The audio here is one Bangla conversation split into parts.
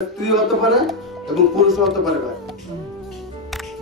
স্ত্রী হতে পারে এবং পুরুষ হতে পারে। ভাই,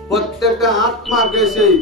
প্রত্যেকটা আত্মাকে সেই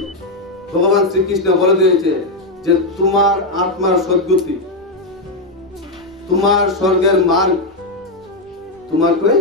ভগবান শ্রীকৃষ্ণ বলে দিয়েছে যে তোমার আত্মার সদ্গতি, তোমার স্বর্গের মার্গ তোমাকে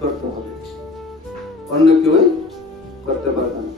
করতে হবে, অন্য কেউ করতে পারবে না।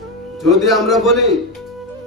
যদি আমরা বলি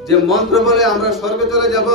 যে মন্ত্র বলে আমরা স্বর্গে চলে যাব,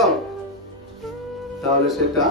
তাহলে সেটা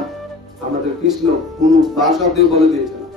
আমাদের কৃষ্ণ কোন ভাষা দিয়ে বলে দিয়েছে না।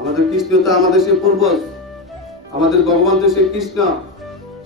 আমাদের কৃষ্ণ তো আমাদের সে পূর্বজ, আমাদের ভগবান তো সে কৃষ্ণ।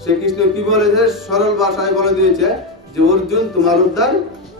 সে কৃষ্ণ কি বলেছে? সরল ভাষায় বলে দিয়েছে যে অর্জুন তোমার উদ্ধার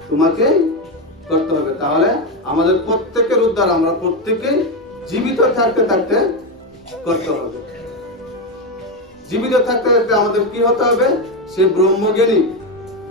তোমাকে করতে হবে। তাহলে আমাদের প্রত্যেকের উদ্ধার আমরা প্রত্যেকে জীবিত থাকতে থাকতে করতে হবে। জীবিত থাকতে থাকতে আমাদের কি হতে হবে? সে ব্রহ্মজ্ঞানী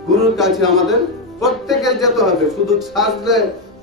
গুরুর কাছে আমাদের প্রত্যেকে যেতে হবে। শুধু সাজলে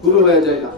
গুরু হয়ে যায় না।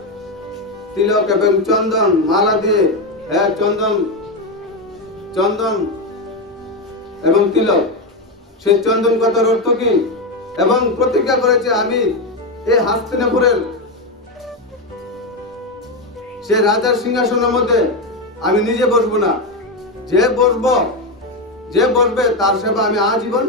তিলক এবং চন্দন মালা দিয়ে, চন্দন এবং তিলক, সেই চন্দন কথার অর্থ কি? এবং প্রতিজ্ঞা করেছে আমি এই হস্তিনাপুরের সে রাজার সিংহাসনের মধ্যে আমি নিজে বসবো না, যে বসবে তার সেবা আমি আজীবন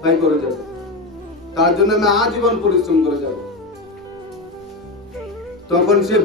ব্যয় করে যাব, তার জন্য আমি আজীবন পরিশ্রম করে যাব। তখন সে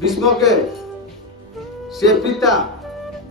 ভীষ্মকে সে পিতা,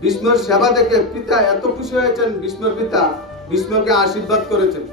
ভীষ্মের সেবা দেখে পিতা এত খুশি হয়েছেন। ভীষ্মের পিতা ভীষ্মকে আশীর্বাদ করেছেন।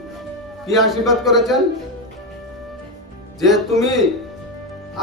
কি আশীর্বাদ করেছেন? যে তুমি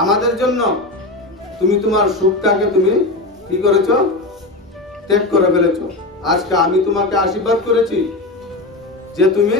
আমাদের জন্য তুমি তোমার সুখটাকে তুমি কি করেছো? ত্যাগ করে ফেলেছো। আজকে আমি তোমাকে আশীর্বাদ করেছি যে তুমি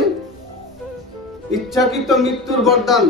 ইচ্ছাকৃত মৃত্যুর বরদান,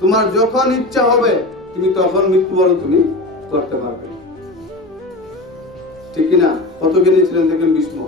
তোমার যখন ইচ্ছা হবে তুমি তখন মৃত্যুবরণ তুমি করতে পারবে। ঠিক কিনা? কত জ্ঞানী ছিলেন দেখেন ভীষ্ম।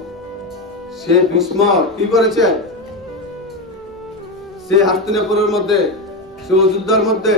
সে ভীষ্ম কি করেছে? সে হস্তিনাপুরের মধ্যে, সে অযোধ্যার মধ্যে,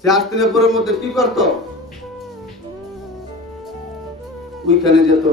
সে হস্তিনাপুরের মধ্যে কি করত? ওইখানে যেত,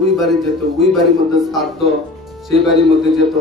ওই বাড়ি যেত, ওই বাড়ির মধ্যে শ্রাদ্ধ, সেই বাড়ির মধ্যে যেত,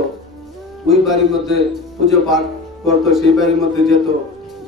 ওই বাড়ির মধ্যে পুজো পাঠ করতো, সেই বাড়ির মধ্যে যেত,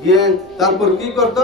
গিয়ে তারপর কি করত?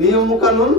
নিয়ম কানুন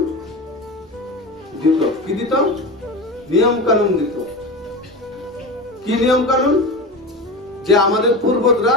দিত। কি দিত? নিয়ম কানুন দিত। কি নিয়ম কানুন? যে আমাদের পূর্বজরা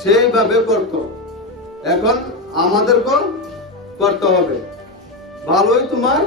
সেইভাবে করত, এখন আমাদেরকে করতে হবে। ভালোই তোমার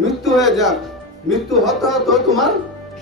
মৃত্যু হয়ে যাক, মৃত্যু হতে হতে তোমার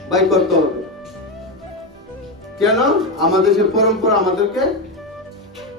ব্যয় করতে হবে। কেন? আমাদের সে পরম্পরা আমাদেরকে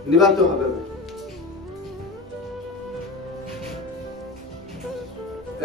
নিভাতে হবে।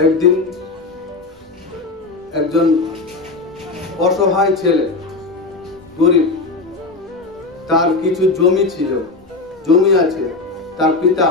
একদিন একজন অসহায় ছেলে, গরিব, তার কিছু জমি ছিল, জমি আছে, তার পিতা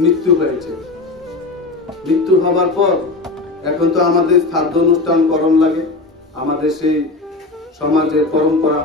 মৃত্যু হয়েছে। মৃত্যু হবার পর এখন তো আমাদের শ্রাদ্ধ অনুষ্ঠান করণ লাগে, আমাদের সেই সমাজের পরম্পরা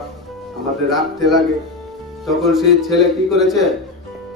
আমাদের রাখতে লাগে। তখন সেই ছেলে কি করেছে?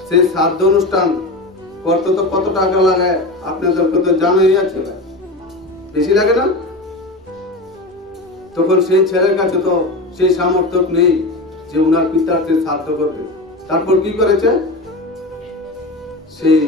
সেই শ্রাদ্ধ অনুষ্ঠান করতে তো কত টাকা লাগে আপনাদেরকে তো জানাই আছে, বেশি লাগে না? তখন সেই ছেলের কাছে তো সেই সামর্থ্য নেই যে উনার পিতার শ্রাদ্ধ করবে। তারপর কি করেছে? সেই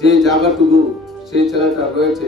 যে জায়গাটুকু সেই ছেলেটা রয়েছে,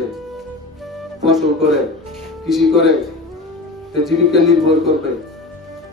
ফসল করে, কৃষি করে জীবিকা নির্ভর করবে,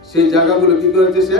সেই জায়গাগুলো কি করেছে? সে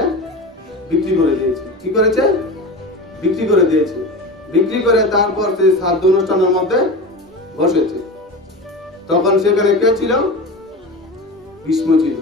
বিক্রি করে দিয়েছে। কি করেছে? বিক্রি করে দিয়েছে। বিক্রি করে তারপর সেই শ্রাদ্ধ অনুষ্ঠানের মধ্যে বসেছে। তখন সেখানে কে ছিল? ভীষ্ম ছিল।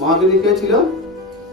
মহাগিনী কে ছিল?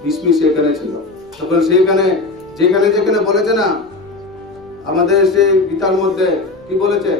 ভীষ্ম সেখানে ছিল। তখন সেখানে যেখানে যেখানে বলেছে না, আমাদের সেই গীতার মধ্যে কি বলেছে?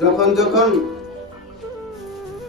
যখন যখন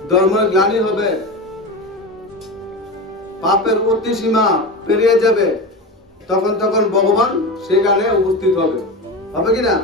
ধর্মের গ্লানি হবে, পাপের অতিসীমা পেরিয়ে যাবে, তখন তখন ভগবান সেখানে উপস্থিত হবে কিনা?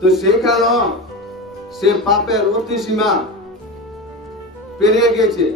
তো সেখানে সে পাপের অতিসীমা পেরিয়ে গেছে,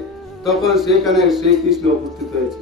তখন সেখানে সেই কৃষ্ণ উপস্থিত হয়েছে।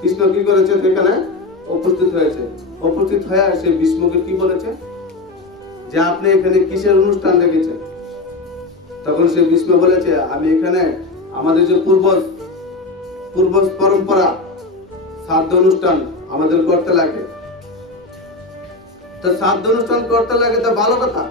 কৃষ্ণ কি করেছে? সেখানে উপস্থিত হয়েছে। উপস্থিত হয়ে সে ভীষ্মকে কি বলেছে? যে আপনি এখানে কিসের অনুষ্ঠান রেখেছেন? তখন সে ভীষ্ম বলেছে আমি এখানে আমাদের যে পূর্বজ পূর্ব পরম্পরা শ্রাদ্ধ অনুষ্ঠান আমাদের করতে লাগে। তো শ্রাদ্ধ অনুষ্ঠান করতে লাগে তো ভালো কথা,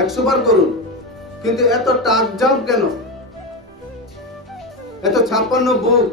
100 বার করুন, কিন্তু এত টাক জাম কেন? এত 56 বুক,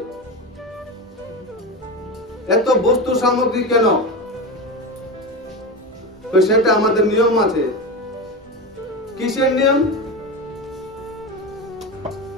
এত বস্তু সামগ্রী কেন? তো সেটা আমাদের নিয়ম আছে। কিসের নিয়ম?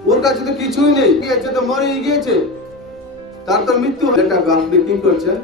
ওর কাছে তো কিছুই নেই, গিয়েছে তো মরে গিয়েছে, তার তো মৃত্যু। এটাকে আপনি কি করছেন?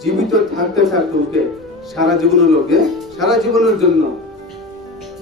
জীবিত থাকতে থাকতে ওকে সারা জীবনের লোকে, সারা জীবনের জন্য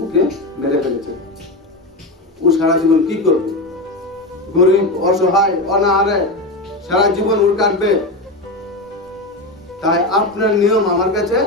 ওকে মেরে ফেলেছে। ও সারা জীবন কি করবে? গরিব, অসহায়, অনাহারে সারা জীবন ওর কাটবে। তাই আপনার নিয়ম আমার কাছে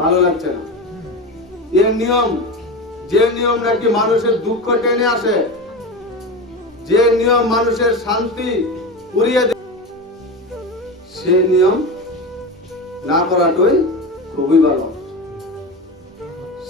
ভালো লাগছে না। এর নিয়ম, যে নিয়ম নাকি মানুষের দুঃখ টেনে আসে, যে নিয়ম মানুষের শান্তি উড়িয়ে দেয়, সে নিয়ম না করাটাই খুবই ভালো।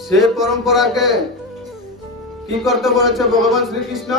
সে পরম্পরাকে কি করতে বলেছে ভগবান শ্রীকৃষ্ণ?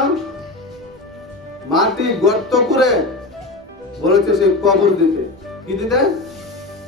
মাটি গর্ত করে বলেছে সে কবর দিতে। কি দিতে?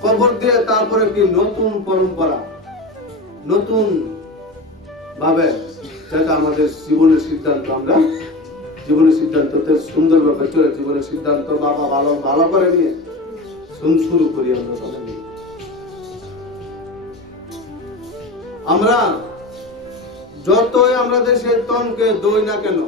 কবর দিয়ে তারপরে কি নতুন পরম্পরা, নতুন ভাবে, যেটা আমাদের জীবনের সিদ্ধান্ত, আমরা জীবনের সিদ্ধান্ততে সুন্দরভাবে চলে, জীবনের সিদ্ধান্ত বাবা ভালো ভালো করে নিয়ে শুরু করি আমরা সবাই মিলে। আমরা যতই আমাদের সেই তনকে দই না কেন,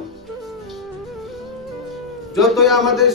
যতই আমাদের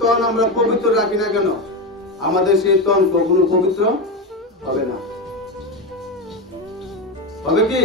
তন আমরা পবিত্র রাখি না কেন, আমাদের সেই তন কখনো পবিত্র হবে না। হবে কি?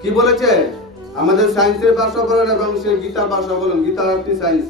কি বলেছে আমাদের সায়েন্সের ভাষা বলেন এবং সেই গীতার ভাষা বলেন, গীতা একটি সায়েন্স,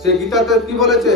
সেই গীতাতে কি বলেছে?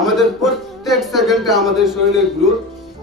আমাদের প্রত্যেক সেকেন্ডে আমাদের শরীরের গ্রোথ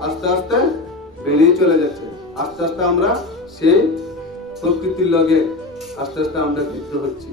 আস্তে আস্তে বেড়েই চলে যাচ্ছে। আস্তে আস্তে আমরা সেই প্রকৃতির লগে আস্তে আস্তে আমরা যুক্ত হচ্ছি।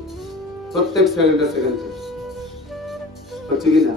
প্রত্যেক সেকেন্ডে সেকেন্ডে হচ্ছে কি না?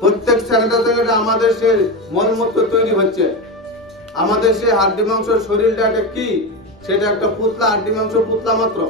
প্রত্যেক সেকেন্ডে সেকেন্ডে আমাদের সেই মলমূত্র তৈরি হচ্ছে। আমাদের সেই হাড্ডি মাংস শরীরটা একটা কি? সেটা একটা পুতলা, হাড্ডি মাংস পুতলা মাত্র।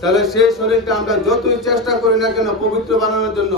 তাহলে সেই শরীরটা আমরা যতই চেষ্টা করি না কেন পবিত্র বানানোর জন্য,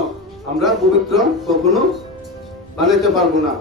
আমরা পবিত্র কখনো বানাইতে পারবো না।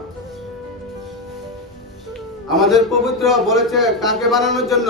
আমাদের পবিত্র বলেছে কাকে বানানোর জন্য?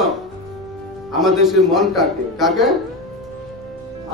আমাদের সেই মনটাকে। কাকে?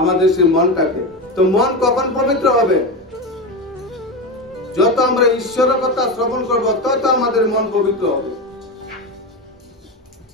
আমাদের সেই মনটাকে। তো মন কখন পবিত্র হবে? যত আমরা ঈশ্বরের কথা শ্রবণ করব তত আমাদের মন পবিত্র হবে।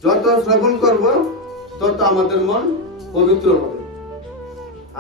যত শ্রবণ করব তত আমাদের মন পবিত্র হবে।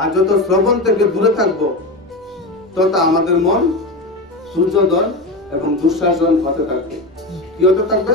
আর যত শ্রবণ থেকে দূরে থাকব তত আমাদের মন দুর্যোধন এবং দুঃশাসন হতে থাকবে। কি হতে থাকবে?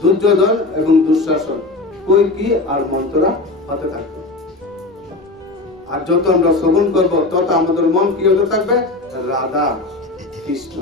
দুর্যোধন এবং দুঃশাসন, কই কি আর মন্ত্রা হতে থাকবে। আর যত আমরা শ্রবণ করব তত আমাদের মন কি হতে থাকবে? রাধা কৃষ্ণ।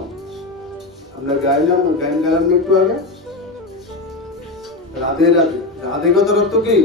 আমরা গাইলাম, গান গাইলাম একটু আগে, রাধে রাধে। রাধে কত অর্থ কি?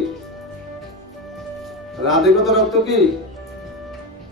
রাধে কত অর্থ কি?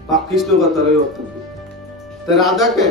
বা কৃষ্ণ কথার অর্থ কি? তো রাধাকে,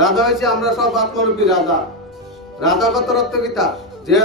রাধা হয়েছে আমরা সব আত্মরূপী রাধা। রাধা কত অর্থ কি? তা যে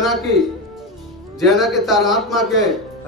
নাকি তার আত্মাকে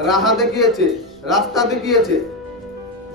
রাহা দেখিয়েছে, রাস্তা দেখিয়েছে,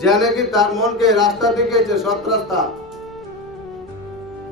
যে নাকি তার মনকে রাস্তা দেখিয়েছে, সৎ রাস্তা,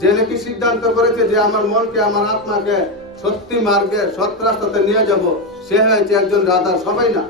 যে নাকি সিদ্ধান্ত করেছে যে আমার মনকে, আমার আত্মাকে সত্যি মার্গে, সৎ রাস্তাতে নিয়ে যাব, সে হয়েছে একজন রাধা। সবাই না।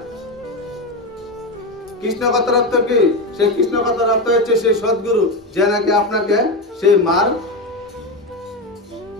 কৃষ্ণ কথার অর্থ কি? সেই কৃষ্ণ কথার অর্থ হচ্ছে সেই সদ্গুরু, যে নাকি আপনাকে সেই মার্গ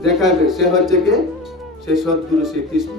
দেখাবে, সে হচ্ছে কি? সেই সদ্গুরু, সেই কৃষ্ণ।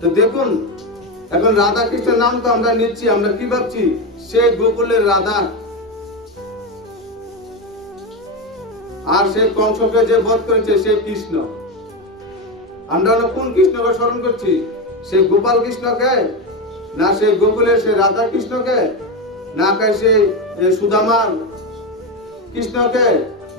তো দেখুন, এখন রাধা কৃষ্ণের নাম তো আমরা নিচ্ছি, আমরা কি ভাবছি? সেই গোকুলের রাধা। আর সেই কংসকে যে বধ করেছে সেই কৃষ্ণ। আমরা কোন কৃষ্ণকে স্মরণ করছি? সেই গোপাল কৃষ্ণকে, না সেই গোকুলের সেই রাধা কৃষ্ণকে, না সেই সুদামার কৃষ্ণকে,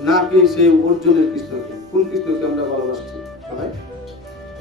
নাকি সেই অর্জুনের কৃষ্ণকে? কোন কৃষ্ণকে আমরা ভালোবাসছি?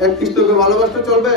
এক কৃষ্ণকে ভালোবাসতে চলবে?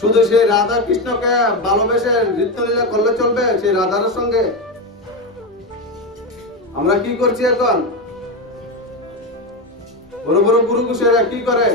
শুধু সেই রাধা কৃষ্ণকে ভালোবেসে নৃত্যলীলা করলে চলবে সেই রাধার সঙ্গে? আমরা কি করছি এখন? বড় বড় গুরু কুশেরা কি করে?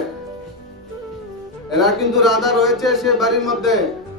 এরা কিন্তু রাধা রয়েছে সে বাড়ির মধ্যে,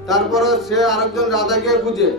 তারপর সে আরেকজন রাধাকে খুঁজে।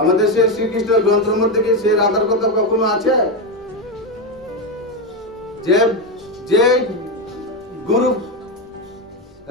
আমাদের সেই শ্রীকৃষ্ণ গ্রন্থের মধ্যে কি সেই রাধার কথা কখনো আছে? যে যে গুরু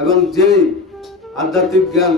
এবং যে আধ্যাত্মিক জ্ঞান,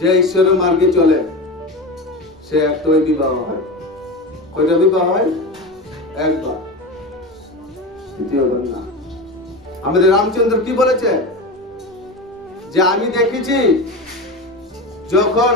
যে ঈশ্বরের মার্গে চলে, সে একটাই বিবাহ হয়। কয়টা বিবাহ হয়? একবার, দ্বিতীয়বার না। আমাদের রামচন্দ্র কি বলেছে? যে আমি দেখেছি যখন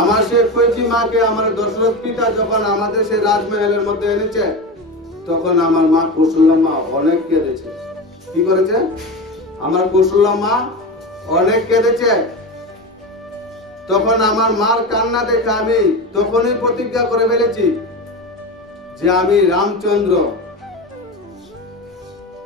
আমার সে কৈফি মাকে আমার দশরথ পিতা যখন আমাদের সেই রাজমহলের মধ্যে এনেছে, তখন আমার মা কৌশল্যা মা অনেক কেঁদেছে। কি করেছে? আমার কৌশল্যা মা অনেক কেঁদেছে। তখন আমার মার কান্না দেখে আমি তখনই প্রতিজ্ঞা করে ফেলেছি যে আমি রামচন্দ্র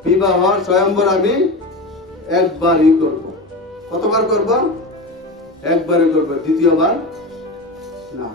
বিবাহ স্বয়ম্বর আমি একবারই করব। কতবার করব? একবারই করব, দ্বিতীয়বার না।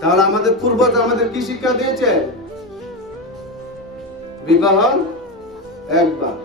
তাহলে আমাদের পূর্বজ আমাদের কি শিক্ষা দিয়েছে? বিবাহ একবার।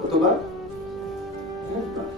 কতবার? একবার।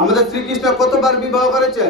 আমাদের শ্রীকৃষ্ণ কতবার বিবাহ করেছে?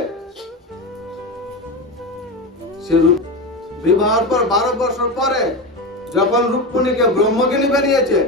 সে বিবাহের পর 12 বছর পরে যখন রুক্মিণীকে ব্রহ্মজ্ঞানী বানিয়েছে,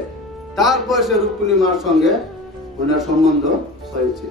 তারপর সে রুক্মিণী মার সঙ্গে ওনার সম্বন্ধ হয়েছে,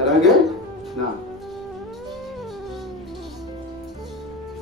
এর আগে না।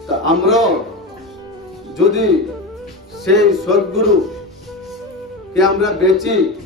তা আমরা যদি সেই সদ্গুরু কে আমরা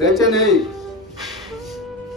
বেছে নেই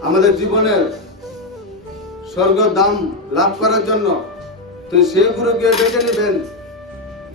আমাদের জীবনের স্বর্গ দাম লাভ করার জন্য, তো সেই গুরুকে বেছে নেবেন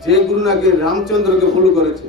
যে গুরু নাকি রামচন্দ্রকে ফলো করেছে,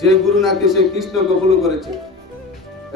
যে গুরু নাকি সে কৃষ্ণকে ফলো করেছে,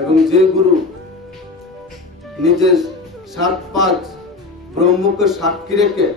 এবং যে গুরু নিজের 7-5 ব্রহ্মকে সাক্ষী রেখে,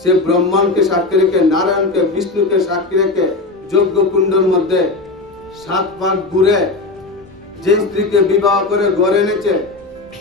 সে ব্রহ্মাণ্ডকে সাক্ষী রেখে, নারায়ণকে বিষ্ণুকে সাক্ষী রেখে যজ্ঞ কুণ্ডের মধ্যে 7 পাক ঘুরে যে স্ত্রীকে বিবাহ করে ঘরে এনেছে,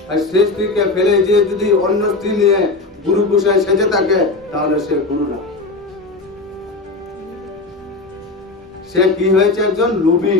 আর সেই স্ত্রীকে ফেলে যে যদি অন্য স্ত্রী নিয়ে গুরু গোসাই সেজে থাকে, তাহলে সে গুরু না। সে কি হয়েছে? একজন লোভী,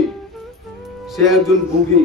সে একজন ভোগী।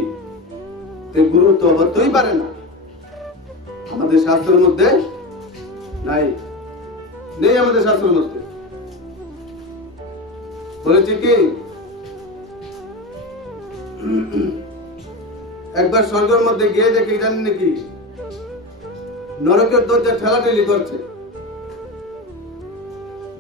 গুরু তো হতেই পারে না। আমাদের শাস্ত্রের মধ্যে নাই, নেই আমাদের শাস্ত্রের মধ্যে। বলেছে কি একবার স্বর্গের মধ্যে গিয়ে দেখে জানেন নাকি নরকের দরজা ঠেলাঠেলি করছে।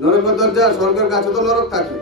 নরকের দরজা, স্বর্গের কাছে তো নরক থাকে,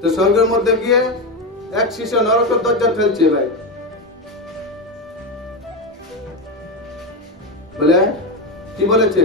তো স্বর্গের মধ্যে গিয়ে এক শিষ্য নরকের দরজা ঠেলছে। ভাই বলে কি বলেছে?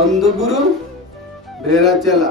অন্ধগুরু ভেড়া চেলা,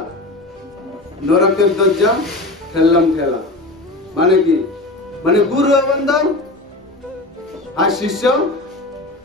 নরকের দরজা ঠেললাম ঠেলা। মানে কি? মানে গুরু বন্ধ আর শিষ্য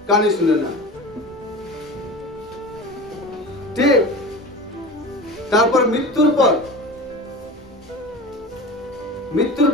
কানে শুনে না। ঠিক। তারপর মৃত্যুর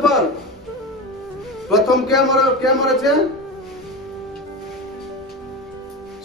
পর প্রথম কে মরেছে?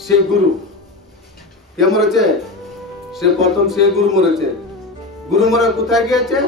সে গুরু। কে মরেছে? সে প্রথম সে গুরু মরেছে। গুরু মরে কোথায় গিয়েছে?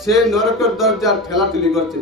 সে নরকের দরজা ঠেলাঠেলি করছে।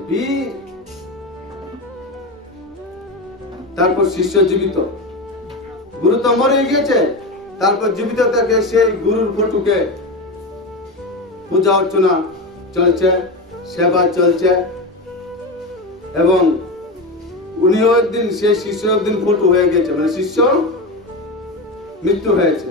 তারপর শিষ্য জীবিত, গুরু তো মরে গিয়েছে, তারপর জীবিত থেকে সেই গুরুর ফটুকে পূজা অর্চনা চলছে, সেবা চলছে, এবং উনিও একদিন, সেই শিষ্য একদিন ফটু হয়ে গেছে, মানে শিষ্য মৃত্যু হয়েছে।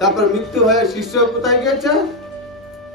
তারপর মৃত্যু হয়ে শিষ্য কোথায় গিয়েছে?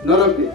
নরকে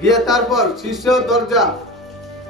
গিয়ে তারপর শিষ্য দরজা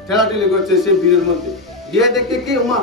ঠেলাঠেলি করছে সেই বীরের মধ্যে। গিয়ে দেখে কি উমা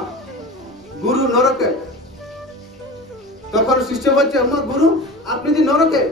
গুরু নরকে। তখন শিষ্য বলছে, উমা গুরু আপনি যে নরকের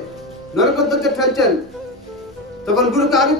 দরজা ঠেলছেন। তখন গুরুকে, আরে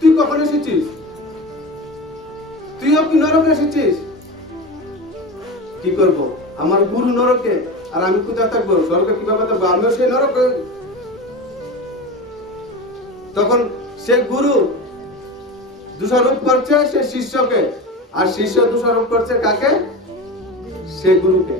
তুই কখন এসেছিস? তুইও কি নরকে এসেছিস? কি করব? আমার গুরু নরকে, আর আমি কোথায় থাকবো? স্বর্গে কিভাবে থাকবো? আমিও সেই নরকে। তখন সে গুরু দোষারোপ করছে সে শিষ্যকে, আর শিষ্য দোষারোপ করছে কাকে? সে গুরুকে।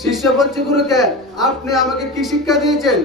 শিষ্য বলছে গুরুকে, আপনি আমাকে কি শিক্ষা দিয়েছেন?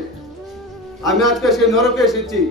আমি আজকে সেই নরকে এসেছি।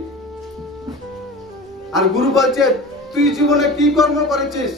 আর গুরু বলছে তুই জীবনে কি কর্ম করেছিস,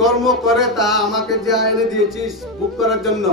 কর্ম করে তা আমাকে যে এনে দিয়েছিস বুক করার জন্য,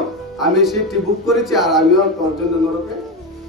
আমি সেটি বুক করেছি আর আমিও তোর জন্য নরকে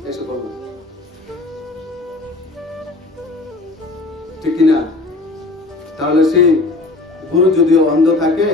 এসে পড়ব। ঠিক কিনা? তাহলে সেই গুরু যদি অন্ধ থাকে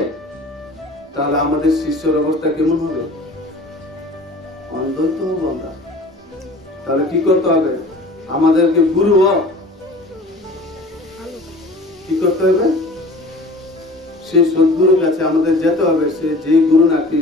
তাহলে আমাদের শিষ্যর অবস্থা কেমন হবে? অন্ধ তো হবো আমরা। তাহলে কি করতে হবে? আমাদেরকে গুরু কি করতে হবে? সেই সদ্গুরুর কাছে আমাদের যেতে হবে। সে যে গুরু নাকি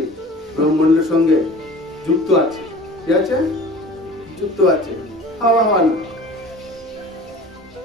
ব্রহ্মাণ্ডের সঙ্গে যুক্ত আছে। কি আছে? যুক্ত আছে।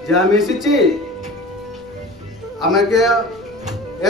যে আমি এসেছি, আমাকে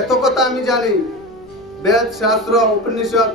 এত কথা আমি জানি, বেদ শাস্ত্র উপনিষদ,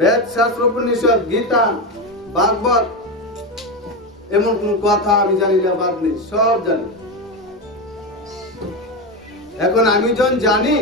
বেদ শাস্ত্র উপনিষদ, গীতা, ভাগবত, এমন কোন কথা আমি জানি না, বাদ নেই, সব জানি। এখন আমি যখন জানি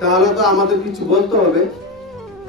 তাহলে তো আমাদের কিছু বলতে হবে।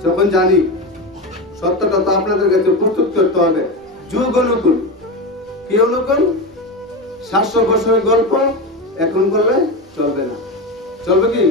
যখন জানি সত্যটা তো আপনাদের কাছে প্রস্তুত করতে হবে। যুগ অনুকূল। কি অনুকূল? 700 বছরের গল্প এখন বললে চলবে না। চলবে কি?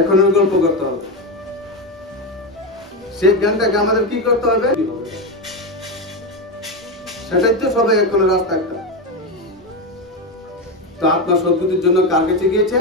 এখনের গল্প করতে হবে। সেই জ্ঞানটাকে আমাদের কি করতে হবে? সেটাই তো সবাই এখন রাস্তা একটা। তো আপনার সদ্গতির জন্য কার কাছে গিয়েছে?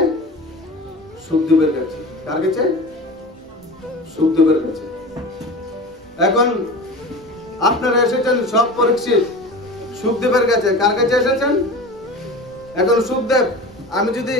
সুখদেবের কাছে। কার কাছে? সুখদেবের কাছে। এখন আপনারা এসেছেন সব পরীক্ষিত সুখদেবের কাছে। কার কাছে এসেছেন? এখন সুখদেব, আমি যদি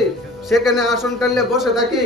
সেখানে আসন টানলে বসে থাকি,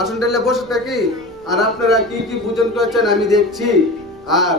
আসন টানলে বসে থাকি, আর আপনারা কি কি পূজন করছেন আমি দেখছি আর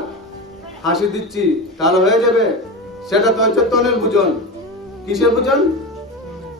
হাসি দিচ্ছি, তাহলে হয়ে যাবে? সেটা তো হচ্ছে তনের পূজন। কিসের পূজন?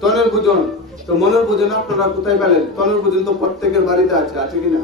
তনের পূজন। তো মনের পূজন আপনারা কোথায় পেলেন? তনের পূজন তো প্রত্যেকের বাড়িতে আছে, আছে কিনা?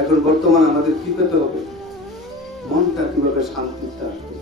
এখন বর্তমানে আমাদের কি পেতে হবে? মনটা কিভাবে শান্তিতে আসবে?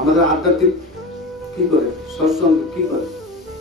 আমাদের আধ্যাত্মিক কি করে? সৎসঙ্গ কি করে?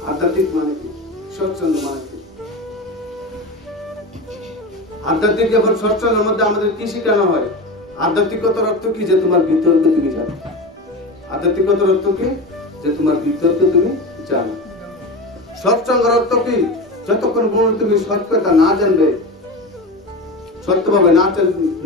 আধ্যাত্মিক মানে কি? সৎসঙ্গ মানে কি? আধ্যাত্মিক এবং সৎসঙ্গের মধ্যে আমাদের কি শিখানো হয়? আধ্যাত্মিকতার অর্থ কি? যে তোমার ভিতরকে তুমি জানো। আধ্যাত্মিকতার অর্থ কি? যে তোমার ভিতরকে তুমি জানো। সৎসঙ্গের অর্থ কি? যতক্ষণ পর্যন্ত তুমি সত্যতা না জানবে, সত্যভাবে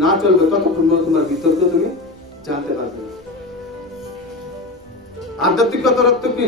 না চলবে, ততক্ষণ তোমার ভিতরকে তুমি জানতে পারবে। আধ্যাত্মিকতার অর্থ কি?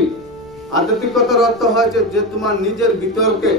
আধ্যাত্মিকতার অর্থ হয় যে তোমার নিজের ভিতরকে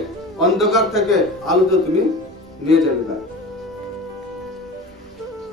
অন্ধকার থেকে আলোতে তুমি নিয়ে যাবে।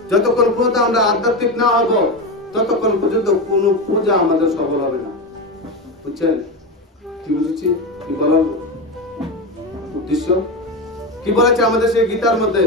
যতক্ষণ পর্যন্ত আমরা আধ্যাত্মিক না হব ততক্ষণ পর্যন্ত কোন পূজা আমাদের সফল হবে না। বুঝছেন? কি বুঝেছি? কি বলার উদ্দেশ্য? কি বলেছে আমাদের সেই গীতার মধ্যে?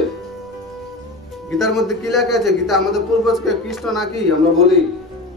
গীতার মধ্যে কি লেখা আছে? গীতা আমাদের পূর্বজকে কৃষ্ণ নাকি আমরা বলি,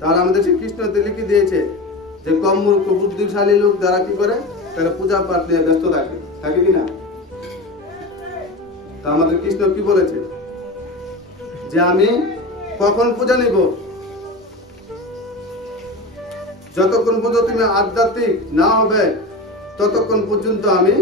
তারা আমাদের সেই কৃষ্ণতে লিখে দিয়েছে যে কম মূর্খ বুদ্ধিশালী লোক যারা কি করে, তারা পূজা পাঠ নিয়ে ব্যস্ত থাকে, থাকে কিনা? তা আমাদের কৃষ্ণ কি বলেছে? যে আমি কখন পূজা নিব? যতক্ষণ পর্যন্ত তুমি আধ্যাত্মিক না হবে ততক্ষণ পর্যন্ত আমি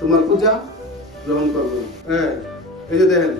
তোমার পূজা গ্রহণ করবো না। এই যে দেখেন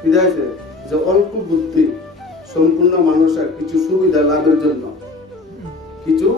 কি দেখছে যে অল্প বুদ্ধি সম্পূর্ণ মানুষের কিছু সুবিধা লাভের জন্য, কিছু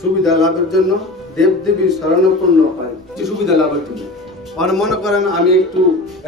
সুবিধা লাভের জন্য দেব দেবীর শরণাপন্ন হয়। কিছু সুবিধা লাভের জন্য মনে করেন আমি একটু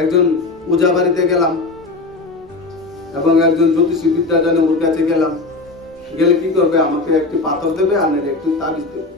একজন পূজা বাড়িতে গেলাম এবং একজন জ্যোতিষী বিদ্যা জানে ওর কাছে গেলাম, গেলে কি করবে? আমাকে একটি পাথর দেবে আর একটু তাবিজ দেবে।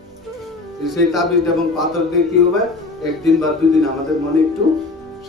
সেই তাবিজ এবং পাথর দিয়ে কি হবে? একদিন বা 2 দিন আমাদের মনে একটু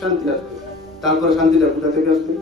শান্তি আসবে। তারপরে শান্তিটা কোথা থেকে আসবে?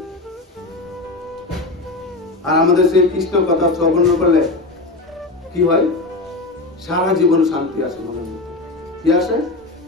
আর আমাদের সেই কৃষ্ণ কথা শ্রবণ করলে কি হয়? সারা জীবন শান্তি আসে মনের মধ্যে। কি আসে?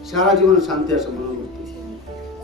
সারা জীবন শান্তি আসে মনের মধ্যে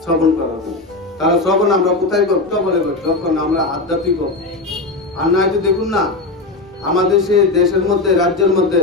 শ্রবণ করার জন্য। তাহলে শ্রবণ আমরা কোথায় করতে বলে? যখন আমরা আধ্যাত্মিক হব। আর না হয়তো দেখুন না আমাদের সেই দেশের মধ্যে, রাজ্যের মধ্যে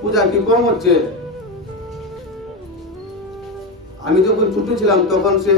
পূজা কি কম হচ্ছে। আমি যখন ছোট ছিলাম তখন সে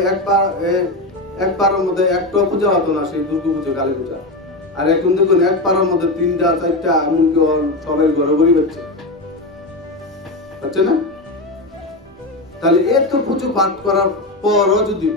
এক পাড়ার মধ্যে একটা পূজা হতো না, সেই দুর্গা পুজো, কালী পূজা। আর এখন দেখুন এক পাড়ার মধ্যে 3টা 4টা এমনকি সবাই ঘরে ঘরে হচ্ছে, হচ্ছে না? তাহলে এত পুজো পাঠ করার পরও যদি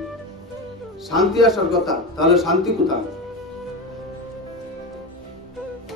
শান্তি আসার কথা, তাহলে শান্তি কোথায়?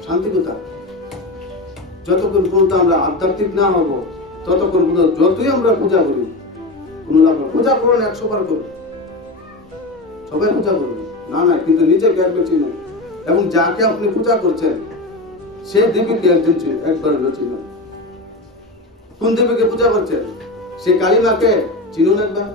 শান্তি কোথায়? যতক্ষণ পর্যন্ত আমরা আধ্যাত্মিক না হব, ততক্ষণ পর্যন্ত যতই আমরা পূজা করি কোন লাভ নেই। পূজা করুন 100 বার করুন, সবাই পূজা করুন, না না, কিন্তু নিজেকে একবার চিনুন, এবং যাকে আপনি পূজা করছেন সে দেবীকে একবার চিনুন। কোন দেবীকে পূজা করছেন? সে কালী মাকে চিনুন একবার,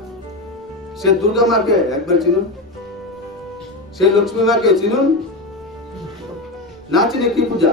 সে দুর্গা মাকে একবার চিনুন, সে লক্ষ্মী মাকে চিনুন। না চিনে কি পূজা?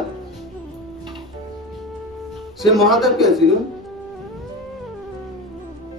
সে মহাদেবকে চিনুন,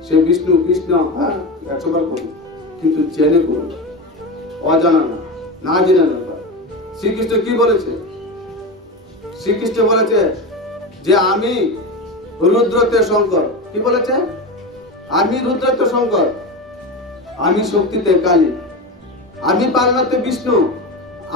সে বিষ্ণু কৃষ্ণ, হ্যাঁ 100 বার করুন, কিন্তু জেনে করুন, অজানা না, না জেনে না। শ্রীকৃষ্ণ কি বলেছে? শ্রীকৃষ্ণ বলেছে যে আমি রুদ্রতে শঙ্কর। কি বলেছে? আমি রুদ্রতে শঙ্কর, আমি শক্তিতে কালী, আমি পালনাতে বিষ্ণু,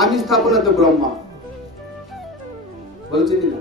আমি স্থাপনাতে ব্রহ্মা। বলছে কিনা?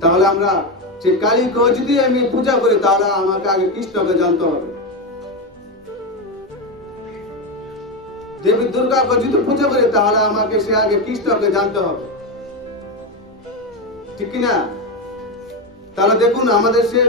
তাহলে আমরা সে কালীকে যদি আমি পূজা করি, তাহলে আমাকে আগে কৃষ্ণকে জানতে হবে। দেবী দুর্গাকে যদি পূজা করি, তাহলে আমাকে সে আগে কৃষ্ণকে জানতে হবে, ঠিক কিনা? তাহলে দেখুন আমাদের সে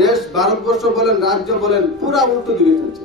দেশ, ভারতবর্ষ বলেন, রাজ্য বলেন, পুরা উল্টো দিকে চলছে।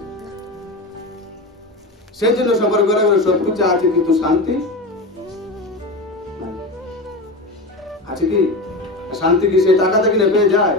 সেই জন্য সবার ঘরে ঘরে সবকিছু আছে, কিন্তু শান্তি আছে কি? শান্তি কি সে টাকা থেকে পেয়ে যায়?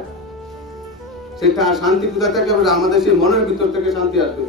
সেটা শান্তি কোথা থেকে? আমাদের সেই মনের ভিতর থেকে শান্তি আসবে।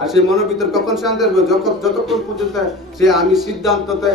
আর সেই মনের ভিতর কখন শান্তি আসবে? যতক্ষণ পর্যন্ত সে আমি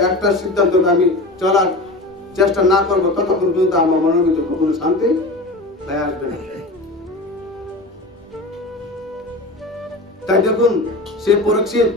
একটা সিদ্ধান্ত আমি চলার চেষ্টা না করবো, ততক্ষণ পর্যন্ত আমার মনের ভিতর কখনো শান্তি আসবে না। তাই দেখুন সে পরীক্ষিত,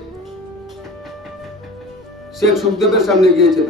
সে সুখদেবের সামনে গিয়েছে,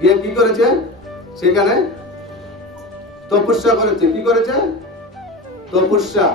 গিয়ে কি করেছে? সেখানে তপস্যা করেছে। কি করেছে? তপস্যা।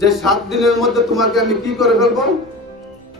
যে 7 দিনের মধ্যে তোমাকে আমি কি করে ফেলবো?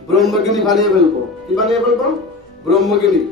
ব্রহ্মগিনী বানিয়ে ফেলবো। কি বানিয়ে ফেলবো? ব্রহ্মগিনী।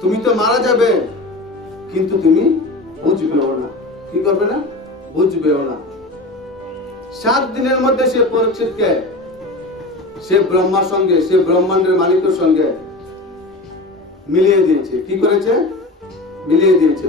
তুমি তো মারা যাবে, কিন্তু তুমি বুঝবেও না। কি করবে না? বুঝবেও না। 7 দিনের মধ্যে সে পরীক্ষিতকে সে ব্রহ্মার সঙ্গে, সে ব্রহ্মাণ্ডের মালিকের সঙ্গে মিলিয়ে দিয়েছে। কি করেছে? মিলিয়ে দিয়েছে।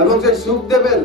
এবং সে সুখদেবের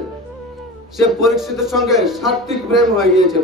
সে পরীক্ষিতের সঙ্গে সাত্ত্বিক প্রেম হয়ে গিয়েছে।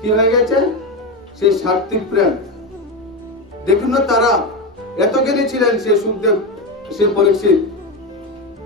কি হয়ে গেছে? সেই সাত্ত্বিক প্রেম। দেখুন না, তারা এত জ্ঞানী ছিলেন। সে সুখদেব, সে পরীক্ষিত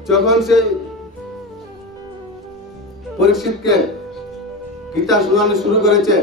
যখন সেই পরীক্ষিতকে গীতা শোনানো শুরু করেছে,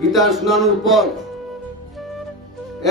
গীতা শোনানোর পর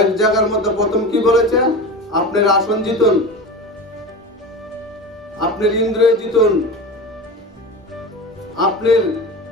এক জায়গার মধ্যে প্রথম কি বলেছে? আপনার আসন জিতুন, আপনার ইন্দ্রিয় জিতুন, আপনার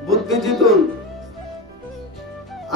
বুদ্ধি জিতুন,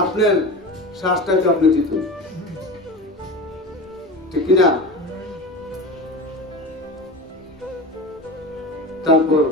আপনার শ্বাসটাকে আপনি জিতুন, ঠিক কিনা? তারপর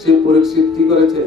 সে পরীক্ষিত কি করেছে?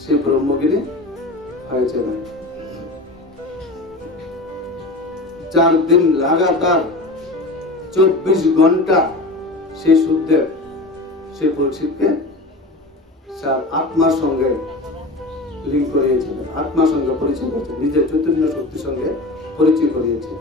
সে ব্রহ্মগিরি হয়েছে। 4 দিন লাগাতার 24 ঘন্টা সে সুখদেব সে পরীক্ষিতকে আত্মার সঙ্গে লিঙ্ক করিয়েছে, আত্মার সঙ্গে পরিচয় করেছে, নিজের চৈতন্য শক্তির সঙ্গে পরিচয় করিয়েছে।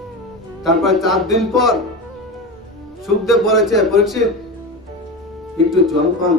তারপর 4 দিন পর সুখদেব বলেছে, পরীক্ষিত একটু জলপান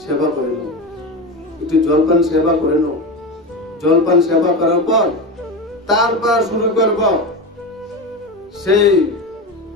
সেবা করে নাও, একটু জলপান সেবা করে নাও। জলপান সেবা করার পর তারপর শুরু করব সেই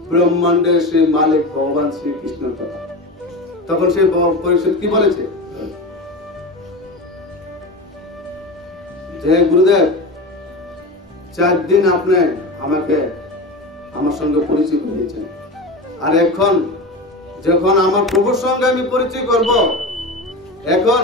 ব্রহ্মাণ্ডের সেই মালিক ভগবান শ্রীকৃষ্ণের কথা। তখন সেই পরিষদ কি বলেছে? যে গুরুদেব, 4 দিন আপনি আমাকে আমার সঙ্গে পরিচয় করিয়েছেন, আর এখন যখন আমার প্রভুর সঙ্গে আমি পরিচয় করব, এখন